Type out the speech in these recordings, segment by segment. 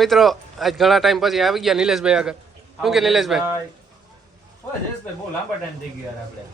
મિત્રો આજ ઘણા ટાઈમ પછી આવી ગયા નિલેશભાઈ આગળ. શું કે નિલેશભાઈ? બહુ લાંબા ટાઈમ થઈ ગયા આપણે.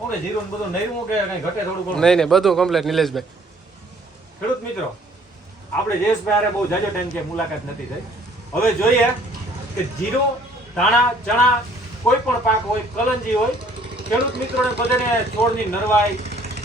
ઓકે જીરો ને બધું નયું કે કઈ ઘટે થોડું ઘણું? નહીં બધું કમ્પ્લીટ નિલેશભાઈ. ખેડૂત મિત્રો, આપણે જયેશભાઈ હારે બહુ જાજો ટાઈમ કે મુલાકાત નથી થઈ. હવે જોઈએ કે જીરો, ધાણા, ચણા, કોઈ પણ પાક હોય, કલંજી હોય, ખેડૂત મિત્રોને બધાને છોડની નરવાઈ,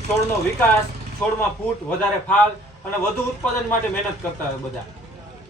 છોડનો વિકાસ, છોડમાં ફૂટ, વધારે ફાલ અને વધુ ઉત્પાદન માટે મહેનત કરતા હોય બધા.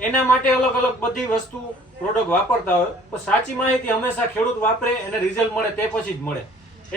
એના માટે અલગ અલગ બધી વસ્તુ પ્રોડક્ટ વાપરતા હોય, પણ સાચી માહિતી હંમેશા ખેડૂત વાપરે એને રિઝલ્ટ મળે તે પછી જ મળે.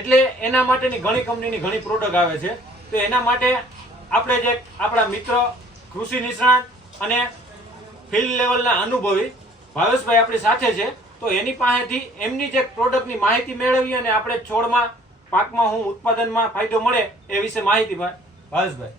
એટલે એના માટેની ઘણી કંપનીની ઘણી પ્રોડક્ટ આવે છે. તો એના માટે આપણે જે આપણા મિત્ર કૃષિ નિષ્ણાત અને ફિલ્ડ લેવલના અનુભવી ભાવેશભાઈ આપણી સાથે છે. તો એની પાસેથી એમની જે પ્રોડક્ટની માહિતી મેળવી અને આપણે છોડમાં પાકમાં હું ઉત્પાદનમાં ફાયદો મળે એ વિશે માહિતી ભાવેશભાઈ.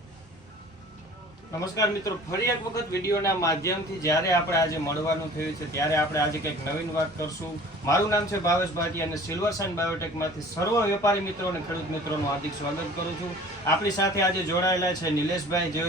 નમસ્કાર મિત્રો, ફરી એક વખત વિડીયોના માધ્યમથી જ્યારે આપણે આજે મળવાનું થયું છે ત્યારે આપણે આજે કંઈક નવીન વાત કરશું. મારું નામ છે ભાવેશ ભાટી અને સિલ્વર સાઇન બાયોટેકમાંથી સર્વ વેપારી મિત્રો અને ખેડૂત મિત્રોનું હાર્દિક સ્વાગત કરું છું. આપણી સાથે આજે જોડાયેલા છે નિલેશભાઈ, જે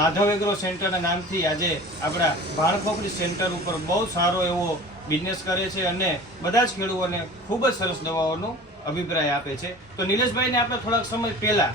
માધવ એગ્રો સેન્ટરના નામથી આજે આપણા ભાણખોપરી સેન્ટર ઉપર બહુ સારો એવો બિઝનેસ કરે છે અને બધા જ ખેડૂતોને ખૂબ જ સરસ દવાઓનું અભિપ્રાય આપે છે. તો નિલેશભાઈને આપણે થોડાક સમય પહેલા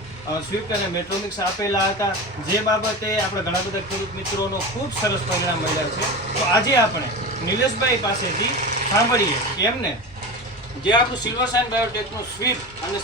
સ્વિફ્ટ અને મેટ્રોમિક્સ આપેલા હતા, જે બાબતે આપણે ઘણા બધા ખેડૂત મિત્રોનો ખૂબ સરસ પરિણામ મળ્યા છે. તો આજે આપણે નિલેશભાઈ પાસેથી સાંભળીએ કે એમને જે આપણું સિલ્વર સાઇન બાયોટેકનું સ્વિફ્ટ અને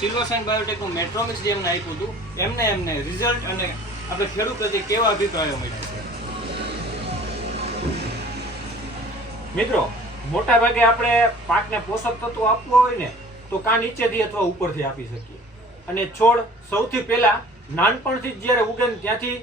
સિલ્વર સાઇન બાયોટેકનું મેટ્રોમિક્સ જે એમને આપ્યું હતું એમને રિઝલ્ટ અને આપણે ખેડૂત પ્રત્યે કેવા અભિપ્રાયો મળ્યા છે. મિત્રો, મોટા ભાગે આપણે પાકને પોષક તત્વો આપવું હોય ને તો કાં નીચેથી અથવા ઉપરથી આપી શકીએ. અને છોડ સૌથી પહેલા નાનપણથી જ જ્યારે ઉગે ત્યાંથી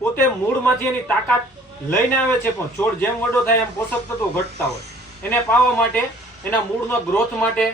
પોતે મૂળમાંથી એની તાકાત લઈને આવે છે, પણ છોડ જેમ વડો થાય એમ પોષક તત્વો ઘટતા હોય. એને પાવા માટે, એના મૂળનો ગ્રોથ માટે,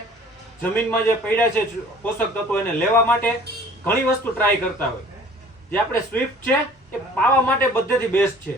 જમીનમાં જે પડ્યા છે પોષક તત્વો એને લેવા માટે ઘણી વસ્તુ ટ્રાય કરતા હોય. જે આપણે સ્વિફ્ટ છે એ પાવા માટે બધેથી બેસ્ટ છે.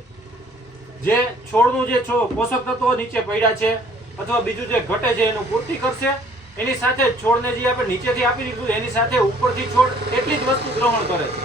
જે છોડનું જે પોષક તત્વો નીચે પડ્યા છે અથવા બીજું જે ઘટે છે એનું પૂર્તિ કરશે. એની સાથે છોડને જે આપણે નીચેથી આપી દીધું એની સાથે ઉપરથી છોડ એટલી જ વસ્તુ ગ્રહણ કરે છે.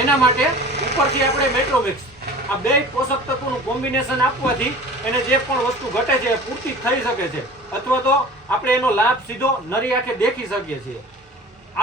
એના માટે ઉપરથી આપણે મેટ્રોમિક્સ આ બે પોષક તત્વોનું કોમ્બિનેશન આપવાથી એને જે પણ વસ્તુ ઘટે છે એ પૂર્તિ થઈ શકે છે, અથવા તો આપણે એનો લાભ સીધો નરી આંખે દેખી શકીએ છીએ.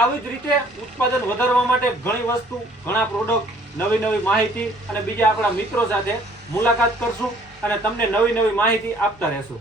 આવી જ રીતે ઉત્પાદન વધારવા માટે ઘણી વસ્તુ, ઘણા પ્રોડક્ટ, નવી નવી માહિતી અને બીજા આપણા મિત્રો સાથે મુલાકાત કરશું અને તમને નવી નવી માહિતી આપતા રહેશું.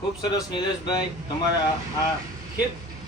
ખૂબ સરસ નિલેશભાઈ, તમારા આ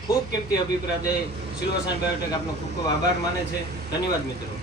ખૂબ કિંમતી અભિપ્રાય સિલ્વર સાઇન બાયોટેક આપનો ખૂબ ખૂબ આભાર માને છે. ધન્યવાદ મિત્રો.